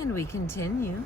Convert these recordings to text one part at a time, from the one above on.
And we continue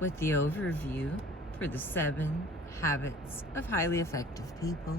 with the overview for the 7 habits of highly effective people.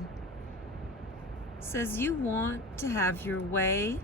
It says you want to have your way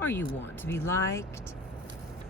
or you want to be liked.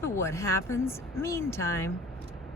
But what happens meantime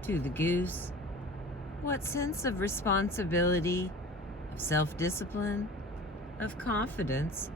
to the goose? What sense of responsibility, of self-discipline, of confidence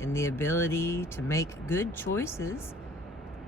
in the ability to make good choices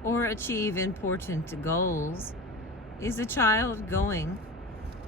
or achieve important goals is a child going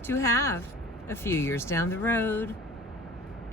to have a few years down the road?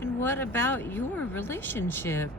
And what about your relationship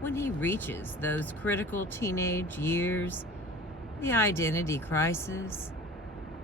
when he reaches those critical teenage years, the identity crisis?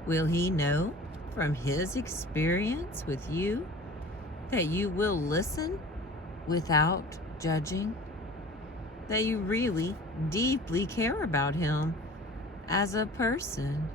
Will he know from his experience with you that you will listen without judging? That you really deeply care about him as a person?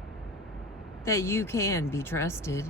That you can be trusted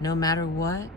no matter what?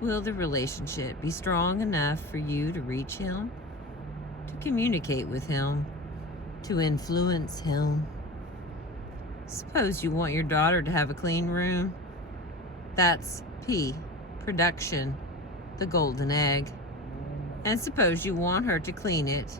Will the relationship be strong enough for you to reach him, to communicate with him, to influence him? Suppose you want your daughter to have a clean room. That's P, production, the golden egg. And suppose you want her to clean it.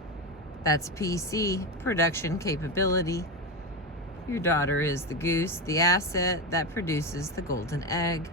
That's PC, production capability. Your daughter is the goose, the asset that produces the golden egg.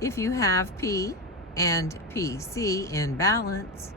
If you have P and PC in balance,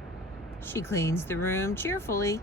she cleans the room cheerfully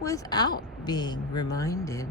without being reminded,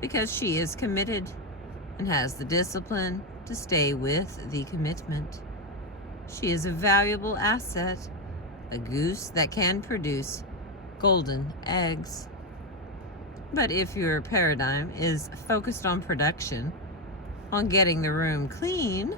because she is committed and has the discipline to stay with the commitment. She is a valuable asset, a goose that can produce golden eggs. But if your paradigm is focused on production, on getting the room clean,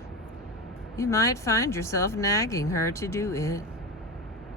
you might find yourself nagging her to do it.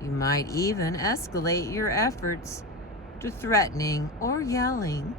You might even escalate your efforts to threatening or yelling.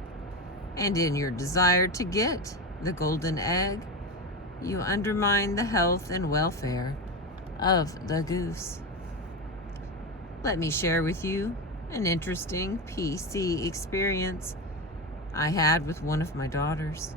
And in your desire to get the golden egg, you undermine the health and welfare of the goose. Let me share with you an interesting PC experience I had with one of my daughters.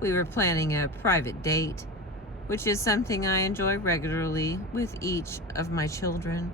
We were planning a private date, which is something I enjoy regularly with each of my children.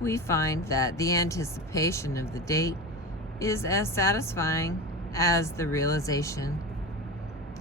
We find that the anticipation of the date is as satisfying as the realization.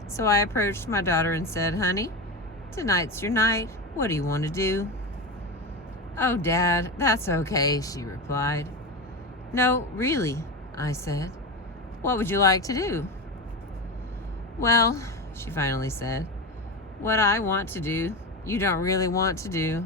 So I approached my daughter and said, "Honey, tonight's your night. What do you want to do?" "Oh, Dad, that's okay," she replied. "No, really," I said. "What would you like to do?" "Well," she finally said, "what I want to do, you don't really want to do."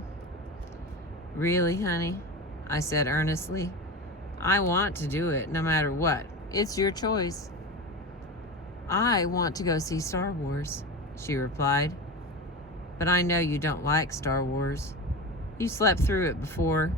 "Really, honey?" I said earnestly. "I want to do it no matter what. It's your choice." "I want to go see Star Wars," she replied. "But I know you don't like Star Wars. You slept through it before.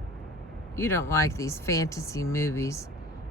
You don't like these fantasy movies.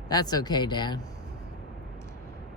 That's okay, Dad."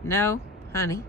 "No, honey,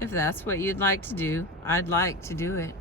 if that's what you'd like to do, I'd like to do it."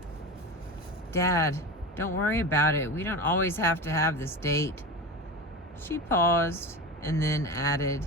"Dad, don't worry about it. We don't always have to have this date." She paused and then added,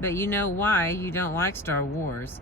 "But you know why you don't like Star Wars.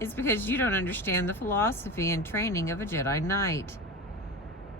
It's because you don't understand the philosophy and training of a Jedi Knight."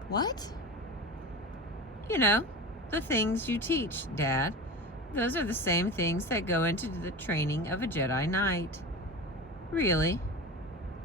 "What?" "You know, the things you teach, Dad. Those are the same things that go into the training of a Jedi Knight." "Really?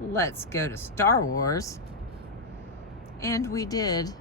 Let's go to Star Wars." And we did.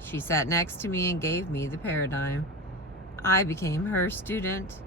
She sat next to me and gave me the paradigm. I became her student,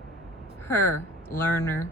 her learner.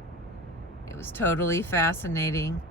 It was totally fascinating.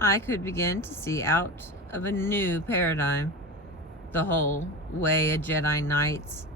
I could begin to see out of a new paradigm the whole way a Jedi Knight's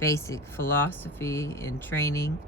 basic philosophy and training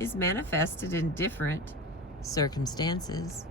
is manifested in different circumstances.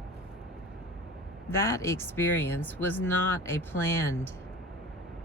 That experience was not a planned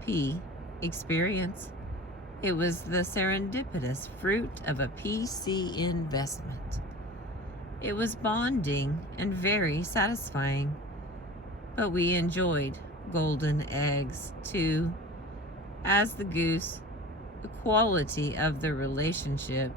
P experience. It was the serendipitous fruit of a PC investment. It was bonding and very satisfying, but we enjoyed golden eggs too. As the goose, the quality of the relationship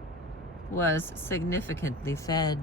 was significantly fed.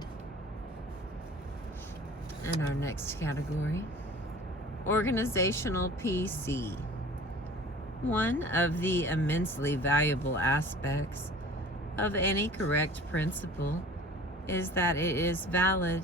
And our next category, organizational PC. One of the immensely valuable aspects of any correct principle is that it is valid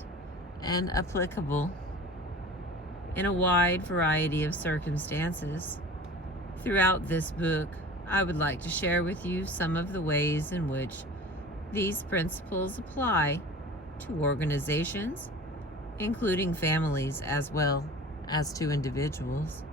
and applicable in a wide variety of circumstances. Throughout this book, I would like to share with you some of the ways in which these principles apply to organizations, including families as well as to individuals.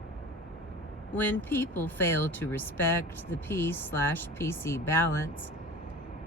When people fail to respect the P/PC balance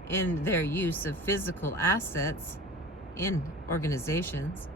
in their use of physical assets in organizations,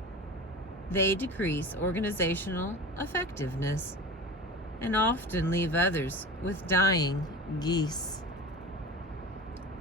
they decrease organizational effectiveness and often leave others with dying geese.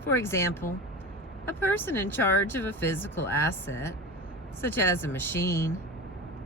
For example, a person in charge of a physical asset, such as a machine,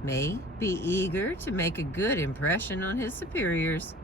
may be eager to make a good impression on his superiors.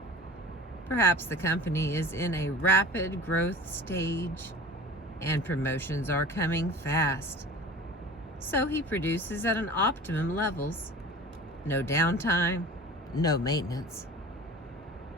Perhaps the company is in a rapid growth stage and promotions are coming fast. So he produces at an optimum levels, no downtime, no maintenance.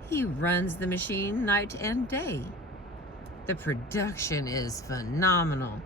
He runs the machine night and day. The production is phenomenal.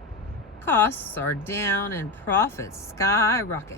Costs are down and profits skyrocket.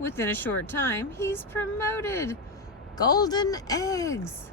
Within a short time, he's promoted. Golden eggs.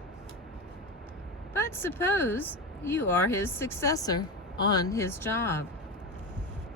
But suppose you are his successor on his job.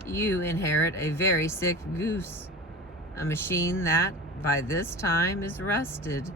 You inherit a very sick goose, a machine that by this time is rusted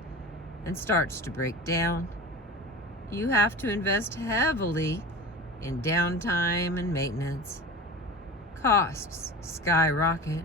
and starts to break down. You have to invest heavily in downtime and maintenance. Costs skyrocket.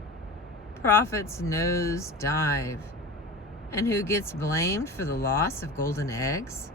Profits nose dive. And who gets blamed for the loss of golden eggs?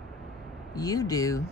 You do.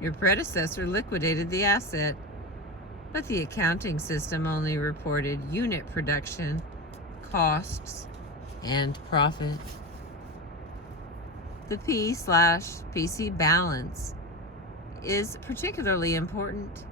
Your predecessor liquidated the asset, but the accounting system only reported unit production, costs, and profit. The P/PC balance is particularly important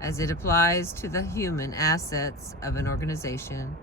as it applies to the human assets of an organization,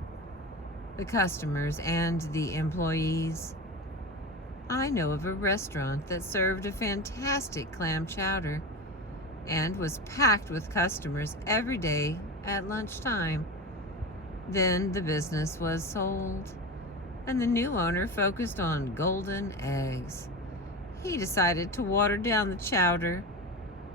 the customers, and the employees. I know of a restaurant that served a fantastic clam chowder and was packed with customers every day at lunchtime. Then the business was sold, and the new owner focused on golden eggs. He decided to water down the chowder.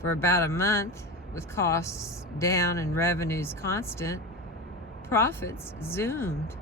For about a month, with costs down and revenues constant, profits zoomed.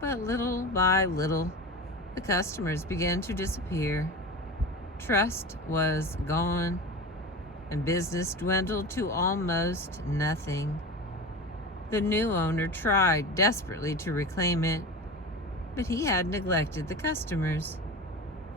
But little by little, the customers began to disappear. Trust was gone, and business dwindled to almost nothing. The new owner tried desperately to reclaim it, but he had neglected the customers,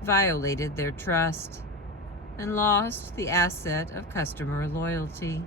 violated their trust, and lost the asset of customer loyalty.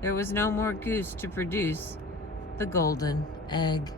There was no more goose to produce the golden egg.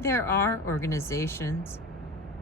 There are organizations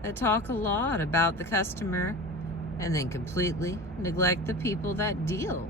that talk a lot about the customer and then completely neglect the people that deal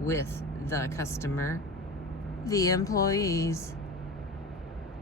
with the customer, the employees.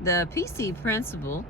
The PC principle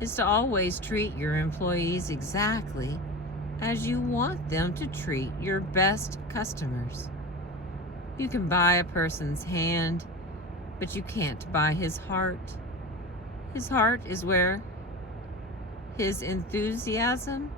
is to always treat your employees exactly as you want them to treat your best customers. You can buy a person's hand, but you can't buy his heart. His heart is where his enthusiasm,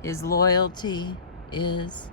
his loyalty is.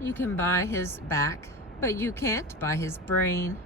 You can buy his back, but you can't buy his brain.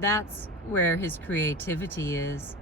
That's where his creativity is,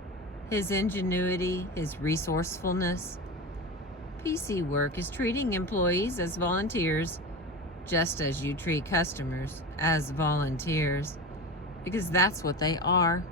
his ingenuity, his resourcefulness. PC work is treating employees as volunteers, just as you treat customers as volunteers, because that's what they are.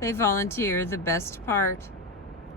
They volunteer the best part,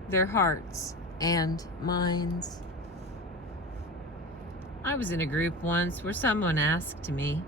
their hearts and minds. I was in a group once where someone asked me,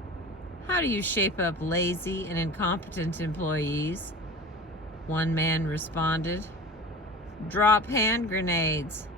"How do you shape up lazy and incompetent employees?" One man responded, "Drop hand grenades."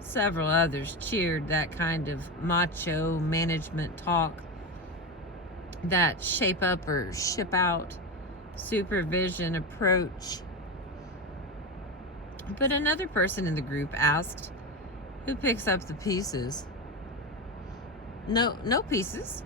Several others cheered that kind of macho management talk, that shape up or ship out supervision approach. But another person in the group asked, "Who picks up the pieces?" No pieces.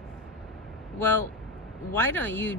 "Well, why don't you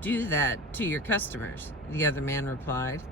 do that to your customers?" the other man replied.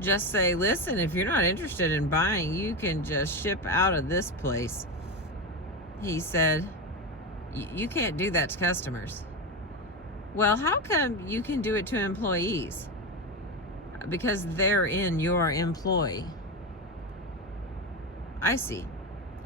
"Just say, 'Listen, if you're not interested in buying, you can just ship out of this place.'" He said, "You can't do that to customers." "Well, how come you can do it to employees?" "Because they're in your employ." "I see.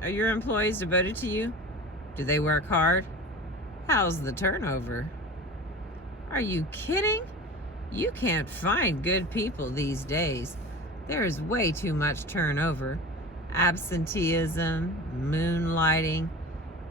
Are your employees devoted to you? Do they work hard? How's the turnover?" "Are you kidding? You can't find good people these days. There is way too much turnover. Absenteeism, moonlighting.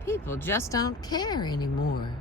People just don't care anymore."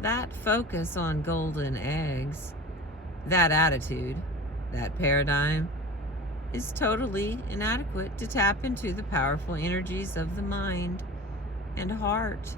That focus on golden eggs, that attitude, that paradigm, is totally inadequate to tap into the powerful energies of the mind and heart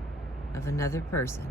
of another person.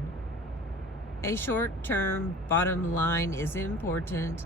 A short-term bottom line is important,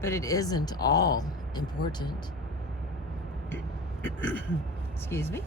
but it isn't all important. Excuse me.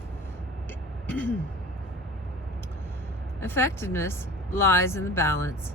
Effectiveness lies in the balance.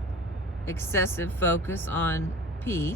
Excessive focus on P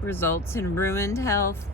results in ruined health,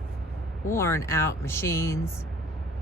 worn out machines,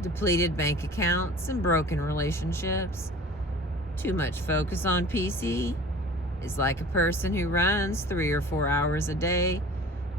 depleted bank accounts, and broken relationships. Too much focus on PC is like a person who runs 3 or 4 hours a day,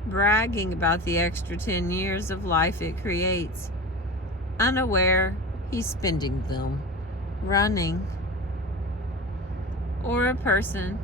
bragging about the extra 10 years of life it creates. Unaware, he's spending them running. Or a person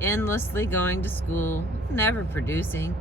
endlessly going to school, never producing,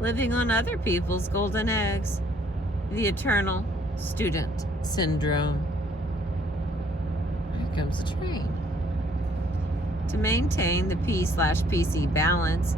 living on other people's golden eggs. The eternal student syndrome. Here comes the train. To maintain the P/PC balance,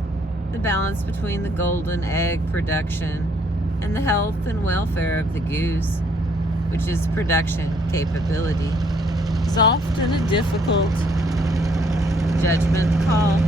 the balance between the golden egg production and the health and welfare of the goose, which is production capability, is often a difficult judgment call.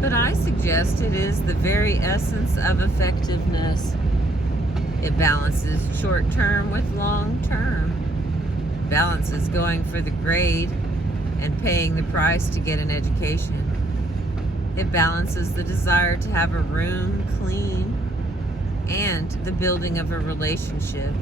But I suggest it is the very essence of effectiveness. It balances short term with long term. Balances going for the grade and paying the price to get an education. It balances the desire to have a room clean and the building of a relationship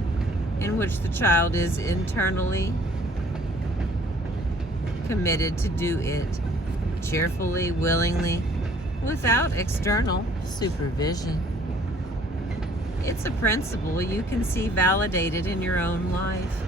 in which the child is internally committed to do it cheerfully, willingly, without external supervision. It's a principle you can see validated in your own life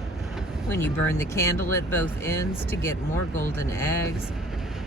when you burn the candle at both ends to get more golden eggs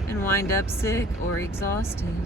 and wind up sick or exhausted,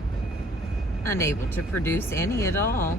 unable to produce any at all,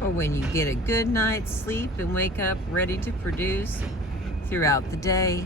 or when you get a good night's sleep and wake up ready to produce throughout the day.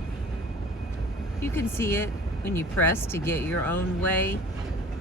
You can see it when you press to get your own way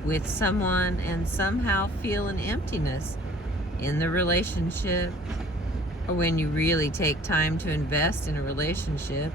with someone and somehow feel an emptiness in the relationship, or when you really take time to invest in a relationship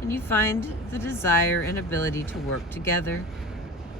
and you find the desire and ability to work together,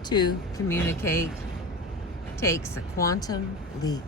to communicate, takes a quantum leap.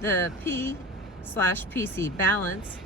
The P/PC balance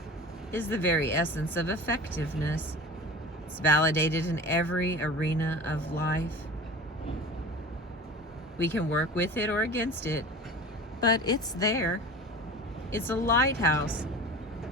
is the very essence of effectiveness. It's validated in every arena of life. We can work with it or against it, but it's there. It's a lighthouse.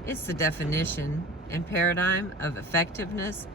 It's the definition and paradigm of effectiveness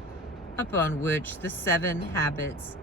upon which the 7 habits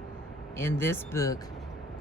in this book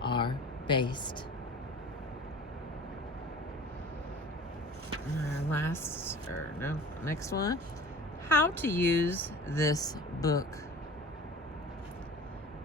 are based. Next one. How to use this book.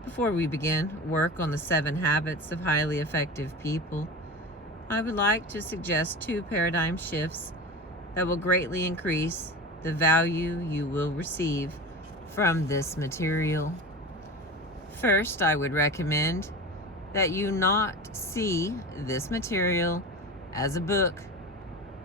Before we begin work on the 7 habits of highly effective people, I would like to suggest 2 paradigm shifts that will greatly increase the value you will receive from this material. First, I would recommend that you not see this material as a book,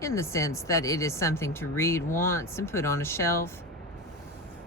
in the sense that it is something to read once and put on a shelf.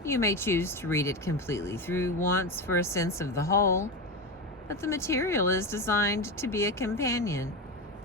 You may choose to read it completely through once for a sense of the whole, but the material is designed to be a companion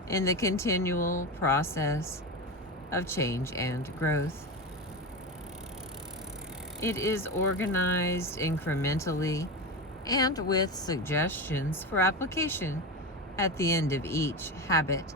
in the continual process of change and growth. It is organized incrementally and with suggestions for application at the end of each habit,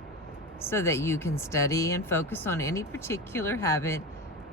so that you can study and focus on any particular habit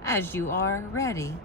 as you are ready.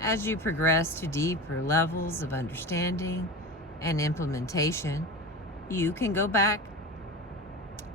As you progress to deeper levels of understanding and implementation, you can go back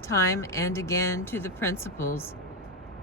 time and again to the principles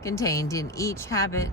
contained in each habit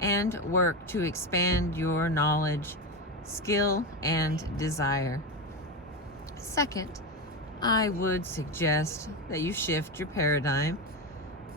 and work to expand your knowledge, skill, and desire. Second, I would suggest that you shift your paradigm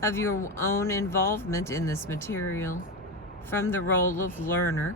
of your own involvement in this material from the role of learner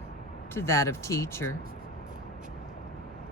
to that of teacher.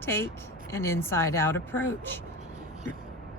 Take an inside-out approach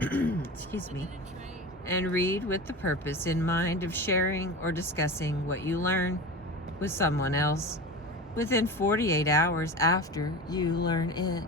excuse me, and read with the purpose in mind of sharing or discussing what you learn with someone else within 48 hours after you learn it.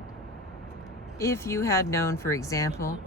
If you had known, for example,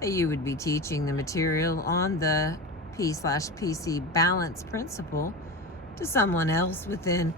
that you would be teaching the material on the P/PC balance principle to someone else within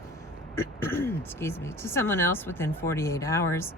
to someone else within 48 hours,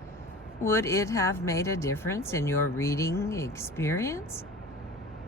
would it have made a difference in your reading experience?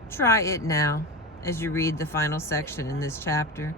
Try it now as you read the final section in this chapter.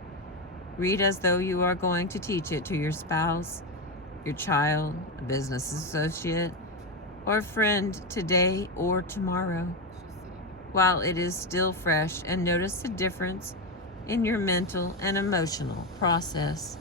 Read as though you are going to teach it to your spouse, your child, a business associate, or friend today or tomorrow, while it is still fresh, and notice the difference in your mental and emotional process.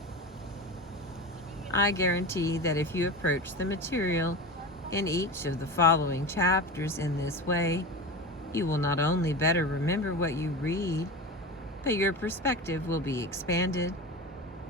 I guarantee that if you approach the material in each of the following chapters in this way, you will not only better remember what you read, but your perspective will be expanded,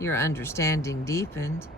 your understanding deepened,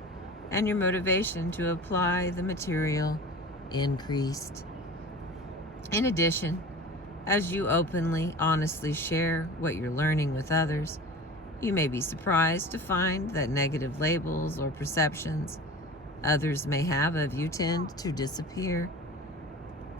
and your motivation to apply the material increased. In addition, as you openly, honestly share what you're learning with others, you may be surprised to find that negative labels or perceptions others may have of you tend to disappear.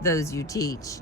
Those you teach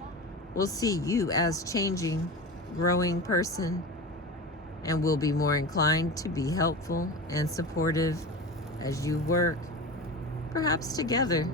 will see you as changing, growing person, and will be more inclined to be helpful and supportive as you work, perhaps together,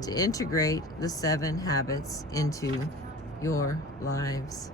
to integrate the 7 habits into your lives.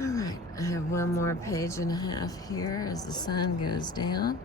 All right, I have one more page and a half here as the sun goes down,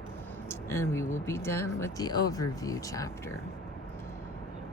and we will be done with the overview chapter.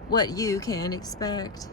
What you can expect.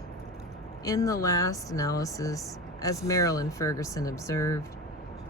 In the last analysis, as Marilyn Ferguson observed,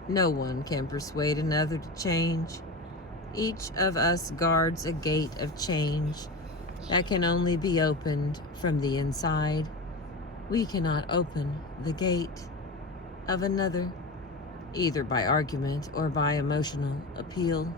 no one can persuade another to change. Each of us guards a gate of change that can only be opened from the inside. We cannot open the gate of another, either by argument or by emotional appeal.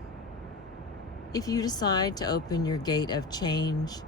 If you decide to open your gate of change,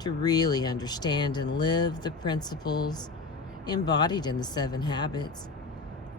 to really understand and live the principles embodied in the 7 habits,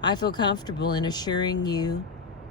I feel comfortable in assuring you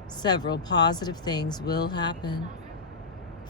several positive things will happen.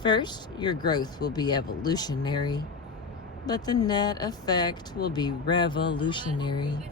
First, your growth will be evolutionary, but the net effect will be revolutionary.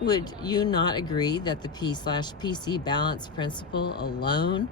Would you not agree that the P/PC balance principle alone,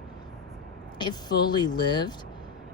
if fully lived,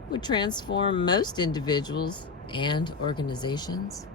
would transform most individuals and organizations?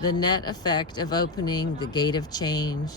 The net effect of opening the gate of change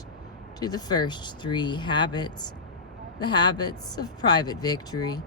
to the first 3 habits, the habits of private victory,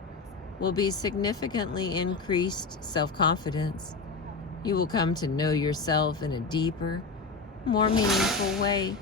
will be significantly increased self-confidence. You will come to know yourself in a deeper, more meaningful way.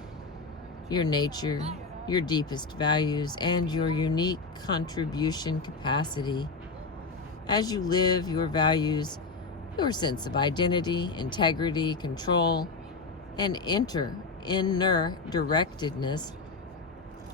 Your nature, your deepest values, and your unique contribution capacity. As you live your values, your sense of identity, integrity, control, and inner directedness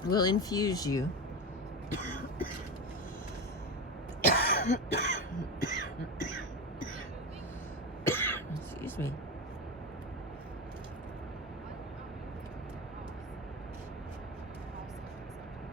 will infuse you. Excuse me.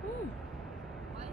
Ooh. I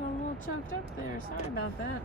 got a little choked up there. Sorry about that.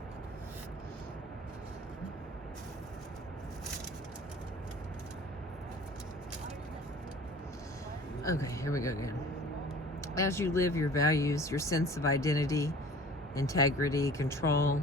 Okay, here we go again. As you live your values, your sense of identity, integrity, control,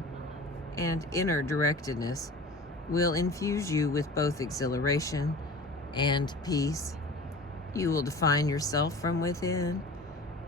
and inner directedness will infuse you with both exhilaration and peace. You will define yourself from within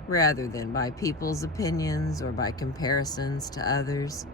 rather than by people's opinions or by comparisons to others.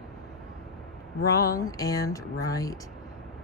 Wrong and right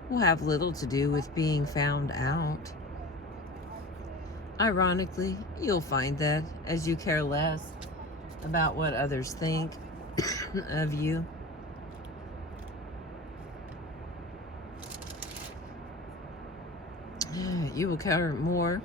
will have little to do with being found out. Ironically, you'll find that as you care less about what others think of you, you will care more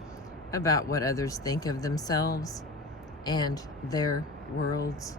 about what others think of themselves and their worlds,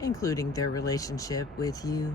including their relationship with you.